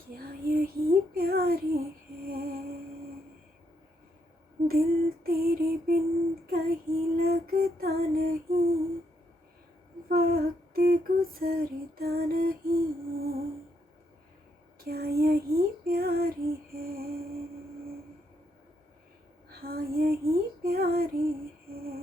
क्या यही प्यार है, दिल तेरे बिन कहीं लगता नहीं, वक्त गुजरता नहीं। क्या यही प्यार है, हाँ यही प्यार है।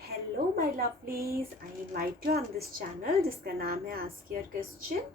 Hello my lovelies, I invite you on this channel जिसका नाम है आस्क योर क्वेश्चन।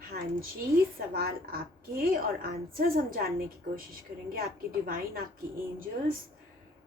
हाँ जी, सवाल आपके और आंसर्स हम जानने की कोशिश करेंगे। आपकी डिवाइन, आपकी एंजल्स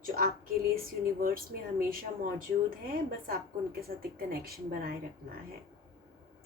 जो आपके लिए इस यूनिवर्स में हमेशा मौजूद हैं, बस आपको उनके साथ एक कनेक्शन बनाए रखना है,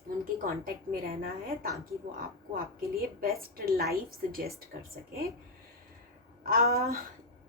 उनके कांटेक्ट में रहना है ताकि वो आपको आपके लिए बेस्ट लाइफ सजेस्ट कर सकें।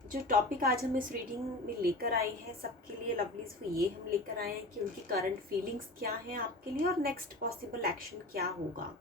जो टॉपिक आज हम इस रीडिंग में लेकर आए हैं सबके लिए लवलीज, वो ये हम लेकर आए हैं कि उनकी करंट फीलिंग्स क्या हैं आपके लिए और नेक्स्ट पॉसिबल एक्शन क्या होगा।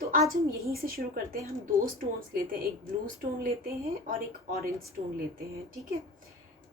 तो आज हम यहीं से शुरू करते हैं। हम दो स्टोन्स लेते हैं, एक ब्लू स्टोन लेते हैं और एक ऑरेंज स्टोन लेते हैं, ठीक है।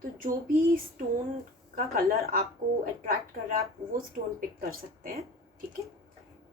तो जो भी स्टोन का कलर आपको अट्रैक्ट कर रहा है आप वो स्टोन पिक कर सकते हैं, ठीक है।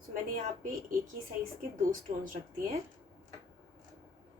सो मैंने यहाँ पे एक ही साइज़ के दो स्टोन्स रख दिए हैं,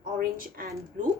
orange and blue.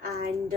And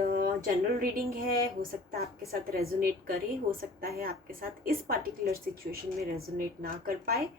general reading है, हो सकता है आपके साथ रेजोनेट करे, हो सकता है आपके साथ इस पर्टिकुलर सिचुएशन में रेजोनेट ना कर पाए।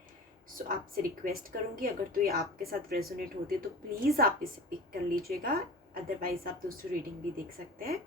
सो आपसे रिक्वेस्ट करूँगी, अगर तो ये आपके साथ रेजोनेट होती है तो प्लीज़ आप इसे पिक कर लीजिएगा, अदरवाइज आप दूसरी रीडिंग भी देख सकते हैं।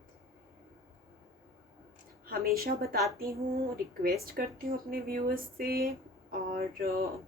हमेशा बताती हूँ, रिक्वेस्ट करती हूँ अपने व्यूअर्स से, और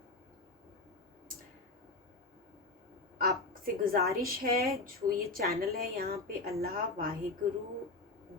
आपसे गुजारिश है, जो ये चैनल है यहाँ पे अल्लाह, वाहिगुरु,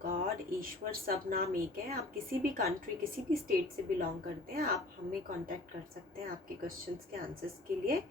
गॉड, ईश्वर सब नाम एक है। आप किसी भी कंट्री, किसी भी स्टेट से बिलोंग करते हैं, आप हमें कांटेक्ट कर सकते हैं आपके क्वेश्चंस के आंसर्स के लिए।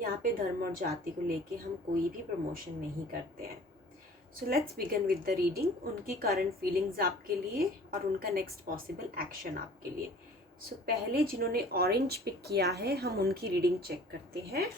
यहाँ पे धर्म और जाति को लेके हम कोई भी प्रमोशन नहीं करते हैं। So let's begin with the reading. उनकी करंट फीलिंग्स आपके लिए और उनका नेक्स्ट पॉसिबल एक्शन आपके लिए। सो पहले जिन्होंने ऑरेंज पिक किया है हम उनकी रीडिंग चेक करते हैं।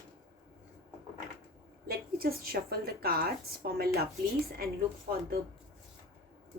Let me just shuffle the cards for my lovelies and look for the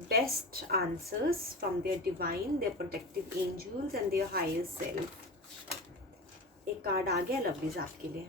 best answers from their divine, their protective angels and their higher self. एक कार्ड आ गया लवलीज आपके लिए।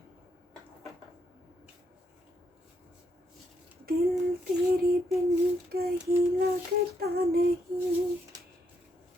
दिल तेरे बिन कहीं लगता नहीं,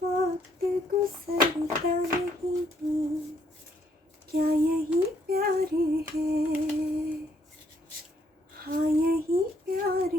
वक्त गुजरता नहीं। क्या यही प्यार है, हाँ यही प्यार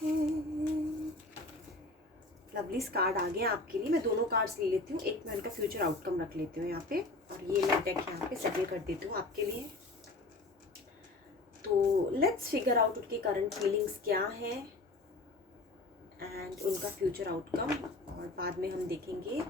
है। लवलीज कार्ड आ गया आपके लिए। मैं दोनों कार्ड्स ले लेती हूँ, एक मैं उनका फ्यूचर आउटकम रख लेती हूँ यहाँ पे, और ये मैं डेक यहाँ पे सजे कर देती हूँ आपके लिए। तो लेट्स फिगर आउट उनकी करंट फीलिंग्स क्या है एंड उनका फ्यूचर आउटकम, और बाद में हम देखेंगे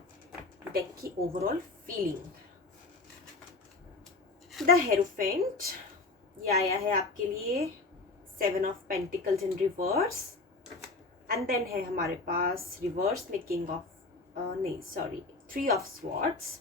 डेक की ओवरऑल फीलिंग। द हेरोफेंट, ये आया है आपके लिए 7 of pentacles in reverse, and then है हमारे पास रिवर्स में किंग ऑफ नहीं sorry 3 of swords,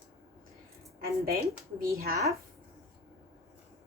and then we have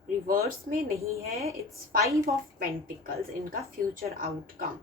reverse में नहीं है, इट्स 5 ऑफ पेंटिकल्स, इनका future outcome.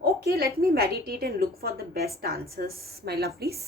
Okay, let me meditate and look for the best answers my lovelies.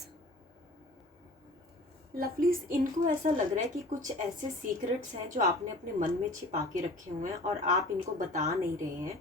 Lovelies, इनको ऐसा लग रहा है कि कुछ ऐसे सीक्रेट्स हैं जो आपने अपने मन में छिपा के रखे हुए हैं और आप इनको बता नहीं रहे हैं,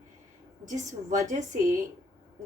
जिस वजह से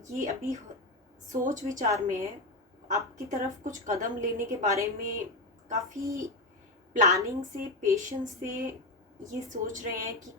ये अभी सोच विचार में है। आपकी तरफ कुछ कदम लेने के बारे में काफ़ी प्लानिंग से, पेशेंस से ये सोच रहे हैं कि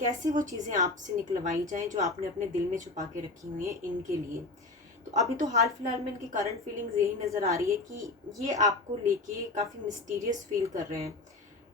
कैसे वो चीज़ें आपसे निकलवाई जाएं जो आपने अपने दिल में छुपा के रखी हुई हैं इनके लिए। तो अभी तो हाल फिलहाल में इनकी करंट फीलिंग्स यही नज़र आ रही है कि ये आपको लेके काफ़ी मिस्टीरियस फील कर रहे हैं।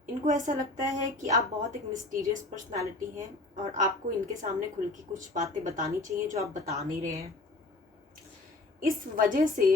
इनको ऐसा लगता है कि आप बहुत एक मिस्टीरियस पर्सनालिटी हैं और आपको इनके सामने खुल के कुछ बातें बतानी चाहिए जो आप बता नहीं रहे हैं। इस वजह से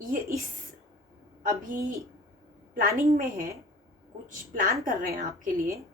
ये इस अभी प्लानिंग में है, कुछ प्लान कर रहे हैं आपके लिए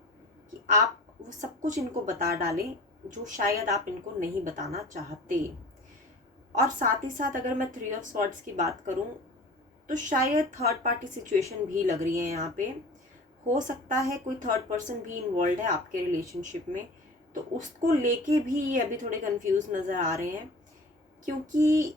कि आप वो सब कुछ इनको बता डालें जो शायद आप इनको नहीं बताना चाहते। और साथ ही साथ अगर मैं 3 ऑफ स्वॉर्ड्स की बात करूं तो शायद थर्ड पार्टी सिचुएशन भी लग रही है यहाँ पे। हो सकता है कोई थर्ड पर्सन भी इन्वॉल्व है आपके रिलेशनशिप में, तो उसको लेके भी ये अभी थोड़े कंफ्यूज नज़र आ रहे हैं, क्योंकि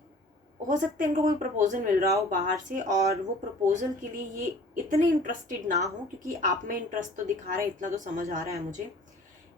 हो सकता है इनको कोई प्रपोजल मिल रहा हो बाहर से और वो प्रपोजल के लिए ये इतने इंटरेस्टेड ना हो, क्योंकि आप में इंटरेस्ट तो दिखा रहे हैं, इतना तो समझ आ रहा है मुझे,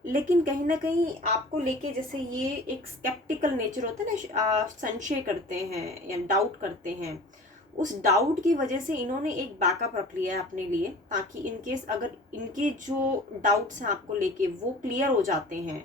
लेकिन कहीं ना कहीं आपको लेके जैसे ये एक स्केप्टिकल नेचर होता है ना, संशय करते हैं या डाउट करते हैं, उस डाउट की वजह से इन्होंने एक बैकअप रख लिया है अपने लिए, ताकि इनकेस अगर इनके जो डाउट्स हैं आपको लेके वो क्लियर हो जाते हैं,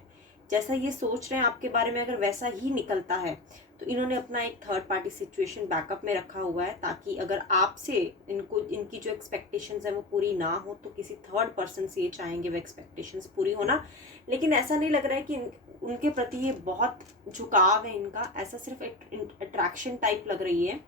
जैसा ये सोच रहे हैं आपके बारे में अगर वैसा ही निकलता है, तो इन्होंने अपना एक थर्ड पार्टी सिचुएशन बैकअप में रखा हुआ है, ताकि अगर आपसे इनको इनकी जो एक्सपेक्टेशंस है वो पूरी ना हो तो किसी थर्ड पर्सन से ये चाहेंगे वो एक्सपेक्टेशंस पूरी होना। लेकिन ऐसा नहीं लग रहा है कि उनके प्रति ये बहुत झुकाव है इनका, ऐसा सिर्फ एक अट्रैक्शन टाइप लग रही है।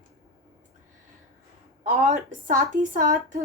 और साथ ही साथ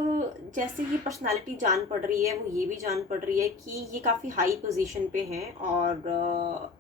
जैसे ये पर्सनालिटी जान पड़ रही है, वो ये भी जान पड़ रही है कि ये काफ़ी हाई पोजीशन पे हैं, और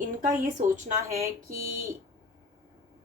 इनका ये सोचना है कि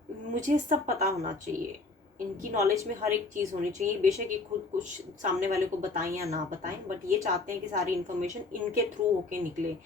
मुझे सब पता होना चाहिए, इनकी नॉलेज में हर एक चीज़ होनी चाहिए। बेशक ये खुद कुछ सामने वाले को बताएं या ना बताएं, बट ये चाहते हैं कि सारी इन्फॉर्मेशन इनके थ्रू होके निकले।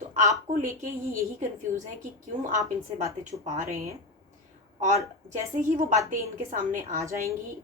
तो आपको लेके ये यही कंफ्यूज है कि क्यों आप इनसे बातें छुपा रहे हैं, और जैसे ही वो बातें इनके सामने आ जाएंगी,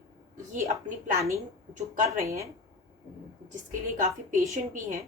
ये अपनी प्लानिंग जो कर रहे हैं, जिसके लिए काफ़ी पेशेंट भी हैं,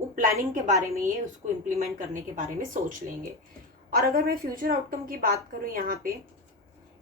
वो प्लानिंग के बारे में ये उसको इम्प्लीमेंट करने के बारे में सोच लेंगे। और अगर मैं फ्यूचर आउटकम की बात करूँ यहाँ पे,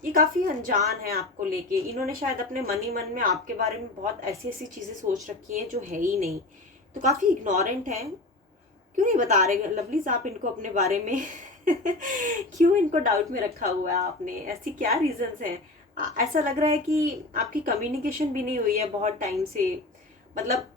ये काफ़ी अनजान है आपको लेके, इन्होंने शायद अपने मन ही मन में आपके बारे में बहुत ऐसी ऐसी चीज़ें सोच रखी हैं जो है ही नहीं, तो काफ़ी इग्नोरेंट हैं। क्यों नहीं बता रहे लवलीज आप इनको अपने बारे में क्यों इनको डाउट में रखा हुआ है आपने, ऐसी क्या रीजंस हैं? ऐसा लग रहा है कि आपकी कम्युनिकेशन भी नहीं हुई है बहुत टाइम से, मतलब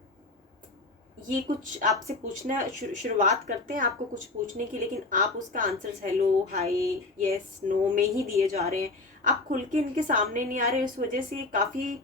ये कुछ आपसे पूछना शुरुआत करते हैं आपको कुछ पूछने की, लेकिन आप उसका answers hello hi yes no में ही दिए जा रहे हैं, आप खुल के इनके सामने नहीं आ रहे। इस वजह से ये काफ़ी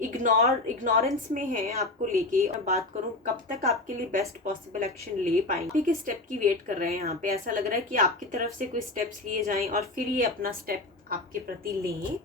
इग्नोरेंस में है आपको लेके। और बात करूं कब तक आपके लिए बेस्ट पॉसिबल एक्शन ले पाएंगे, के स्टेप की वेट कर रहे हैं यहाँ पे। ऐसा लग रहा है कि आपकी तरफ से कोई स्टेप्स लिए जाएं और फिर ये अपना स्टेप आपके प्रति लें।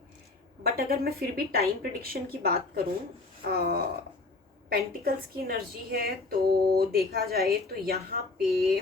बट अगर मैं फिर भी टाइम प्रेडिक्शन की बात करूं, पेंटिकल्स की एनर्जी है, तो देखा जाए तो यहाँ पे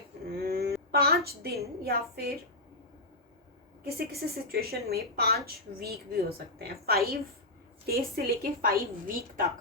5 दिन या फिर किसी किसी सिचुएशन में 5 वीक भी हो सकते हैं, 5 डेज से लेके 5 वीक तक।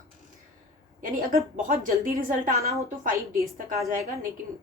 यानी अगर बहुत जल्दी रिजल्ट आना हो तो 5 डेज तक आ जाएगा, लेकिन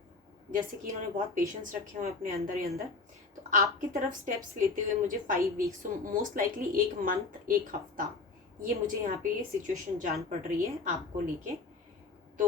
जैसे कि इन्होंने बहुत पेशेंस रखे हुए अपने अंदर ही अंदर, तो आपकी तरफ स्टेप्स लेते हुए मुझे 5 वीक्स, तो मोस्ट लाइकली 1 मंथ, 1 हफ्ता, ये मुझे यहाँ पे ये सिचुएशन जान पड़ रही है आपको लेके। तो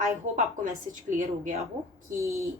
आई होप आपको मैसेज क्लियर हो गया हो कि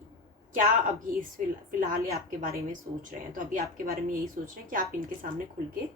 क्या अभी इस फिलहाल ये आपके बारे में सोच रहे हैं। तो अभी आपके बारे में यही सोच रहे हैं कि आप इनके सामने खुल के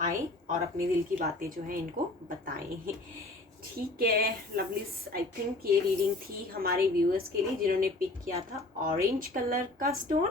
आए और अपने दिल की बातें जो हैं इनको बताएं। ठीक है लवलीज, आई थिंक ये रीडिंग थी हमारे व्यूअर्स के लिए जिन्होंने पिक किया था ऑरेंज कलर का स्टोन।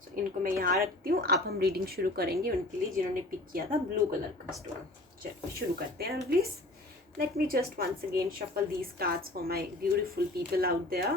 सो इनको मैं यहाँ रखती हूँ, अब हम रीडिंग शुरू करेंगे उनके लिए जिन्होंने पिक किया था ब्लू कलर का स्टोन। चलिए शुरू करते हैं lovelies. Let me just once again shuffle these cards for my beautiful people out there.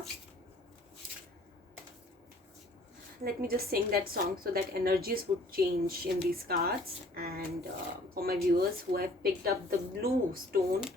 Let me just sing that song so that energies would change in these cards. And for my viewers who have picked up the blue stone,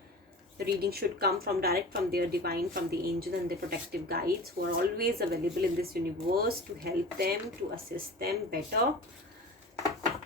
the reading should come from direct from their divine, from the angel and their protective guides who are always available in this universe to help them, to assist them better.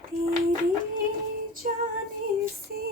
तेरे जाने से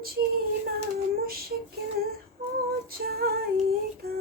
जीना मुश्किल हो जाएगा,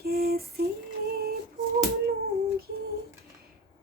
कैसे भूलूंगी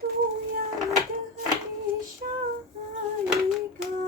तू याद हमेशा आएगा,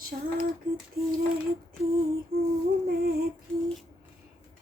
जागती रहती हूँ मैं भी,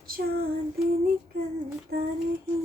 चांद निकलता नहीं,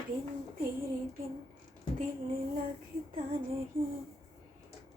बिन तेरे बिन दिल लगता नहीं,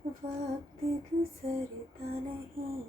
वक्त गुजरता नहीं।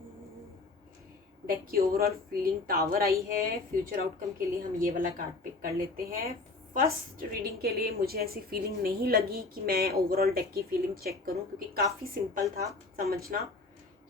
डेक की ओवरऑल फीलिंग टावर आई है। फ्यूचर आउटकम के लिए हम ये वाला कार्ड पिक कर लेते हैं। फर्स्ट रीडिंग के लिए मुझे ऐसी फीलिंग नहीं लगी कि मैं ओवरऑल डेक की फीलिंग चेक करूं, क्योंकि काफ़ी सिंपल था समझना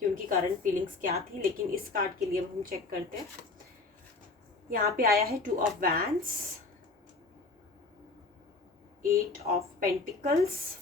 कि उनकी करंट फीलिंग्स क्या थी। लेकिन इस कार्ड के लिए अब हम चेक करते हैं। यहाँ पे आया है 2 of wands, 8 of pentacles,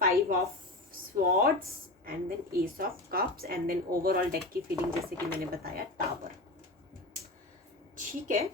5 of swords and then ace of cups, and then overall deck की फीलिंग जैसे कि मैंने बताया टावर। ठीक है,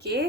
ओके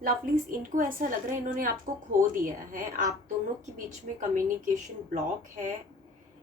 लवलीज, इनको ऐसा लग रहा है इन्होंने आपको खो दिया है। आप दोनों के बीच में कम्युनिकेशन ब्लॉक है,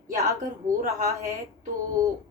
या अगर हो रहा है तो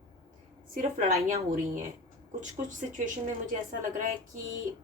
सिर्फ लड़ाइयाँ हो रही हैं। कुछ कुछ सिचुएशन में मुझे ऐसा लग रहा है कि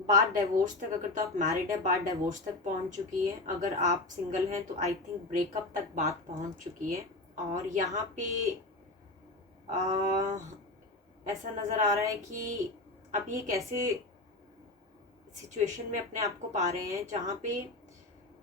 बात डिवोर्स तक, अगर तो आप मैरिड है बात डिवोर्स तक पहुंच चुकी है, अगर आप सिंगल हैं तो आई थिंक ब्रेकअप तक बात पहुंच चुकी है। और यहाँ पे ऐसा नज़र आ रहा है कि अभी एक ऐसे सिचुएशन में अपने आप को पा रहे हैं जहाँ पे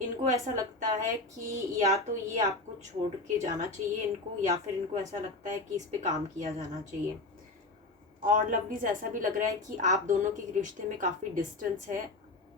इनको ऐसा लगता है कि या तो ये आपको छोड़ के जाना चाहिए इनको, या फिर इनको ऐसा लगता है कि इस पे काम किया जाना चाहिए। और लवलीज ऐसा भी लग रहा है कि आप दोनों के रिश्ते में काफ़ी डिस्टेंस है।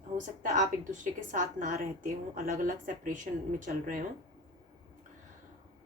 हो सकता है आप एक दूसरे के साथ ना रहते हों, अलग अलग सेपरेशन में चल रहे हों।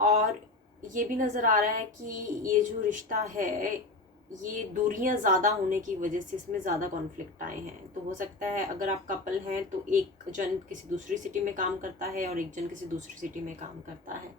और ये भी नज़र आ रहा है कि ये जो रिश्ता है ये दूरियां ज़्यादा होने की वजह से इसमें ज़्यादा कॉन्फ्लिक्ट आए हैं। तो हो सकता है अगर आप कपल हैं तो एक जन किसी दूसरी सिटी में काम करता है और एक जन किसी दूसरी सिटी में काम करता है,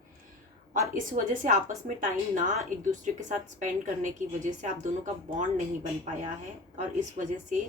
और इस वजह से आपस में टाइम ना एक दूसरे के साथ स्पेंड करने की वजह से आप दोनों का बॉन्ड नहीं बन पाया है। और इस वजह से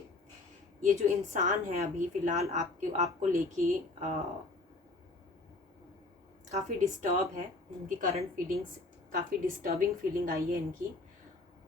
ये जो इंसान है अभी फ़िलहाल आपको लेके काफ़ी डिस्टर्ब है। इनकी करंट फीलिंग्स काफ़ी डिस्टर्बिंग फीलिंग आई है इनकी।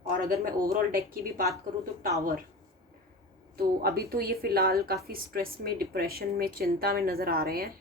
और अगर मैं ओवरऑल डेक की भी बात करूँ तो टावर, तो अभी तो ये फ़िलहाल काफ़ी स्ट्रेस में, डिप्रेशन में, चिंता में नज़र आ रहे हैं।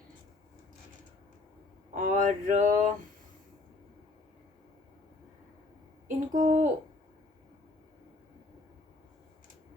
और इनको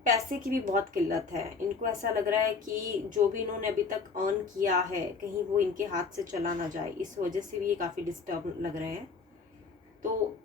पैसे की भी बहुत किल्लत है। इनको ऐसा लग रहा है कि जो भी इन्होंने अभी तक अर्न किया है कहीं वो इनके हाथ से चला ना जाए, इस वजह से भी ये काफ़ी डिस्टर्ब लग रहे हैं। तो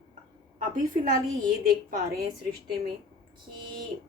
अभी फ़िलहाल ये देख पा रहे हैं इस रिश्ते में कि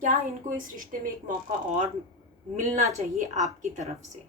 क्या इनको इस रिश्ते में एक मौका और मिलना चाहिए आपकी तरफ से।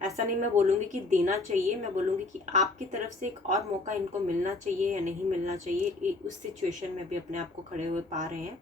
ऐसा नहीं मैं बोलूँगी कि देना चाहिए, मैं बोलूँगी कि आपकी तरफ से एक और मौका इनको मिलना चाहिए या नहीं मिलना चाहिए, उस सिचुएशन में भी अपने आप को खड़े हुए पा रहे हैं।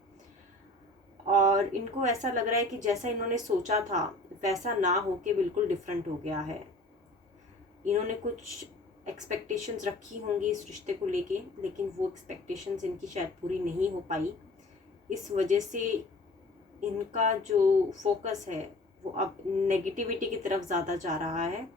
और इनको ऐसा लग रहा है कि जैसा इन्होंने सोचा था वैसा ना हो के बिल्कुल डिफरेंट हो गया है। इन्होंने कुछ एक्सपेक्टेशंस रखी होंगी इस रिश्ते को लेके, लेकिन वो एक्सपेक्टेशंस इनकी शायद पूरी नहीं हो पाई। इस वजह से इनका जो फोकस है वो अब नेगेटिविटी की तरफ ज़्यादा जा रहा है।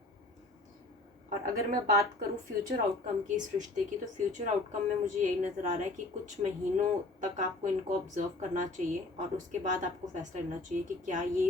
और अगर मैं बात करूँ फ्यूचर आउटकम की इस रिश्ते की, तो फ्यूचर आउटकम में मुझे यही नज़र आ रहा है कि कुछ महीनों तक आपको इनको ऑब्ज़र्व करना चाहिए और उसके बाद आपको फैसला लेना चाहिए कि क्या ये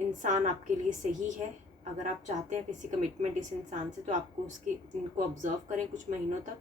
इंसान आपके लिए सही है। अगर आप चाहते हैं किसी कमिटमेंट इस इंसान से तो आपको इनको ऑब्ज़र्व करें कुछ महीनों तक,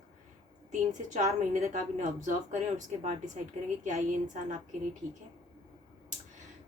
3 से 4 महीने तक आप इन्हें ऑब्ज़र्व करें और उसके बाद डिसाइड करेंगे क्या ये इंसान आपके लिए ठीक है।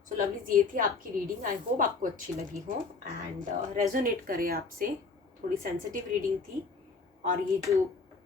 सो लवलीज, ये थी आपकी रीडिंग। आई होप आपको अच्छी लगी हो एंड रेजोनेट करे आपसे। थोड़ी सेंसिटिव रीडिंग थी और ये जो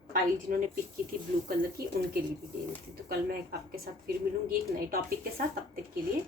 फाइल जिन्होंने पिक की थी ब्लू कलर की उनके लिए भी देनी थी। तो कल मैं आपके साथ फिर मिलूंगी एक नए टॉपिक के साथ। तब तक के लिए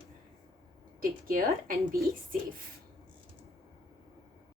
take care and be safe.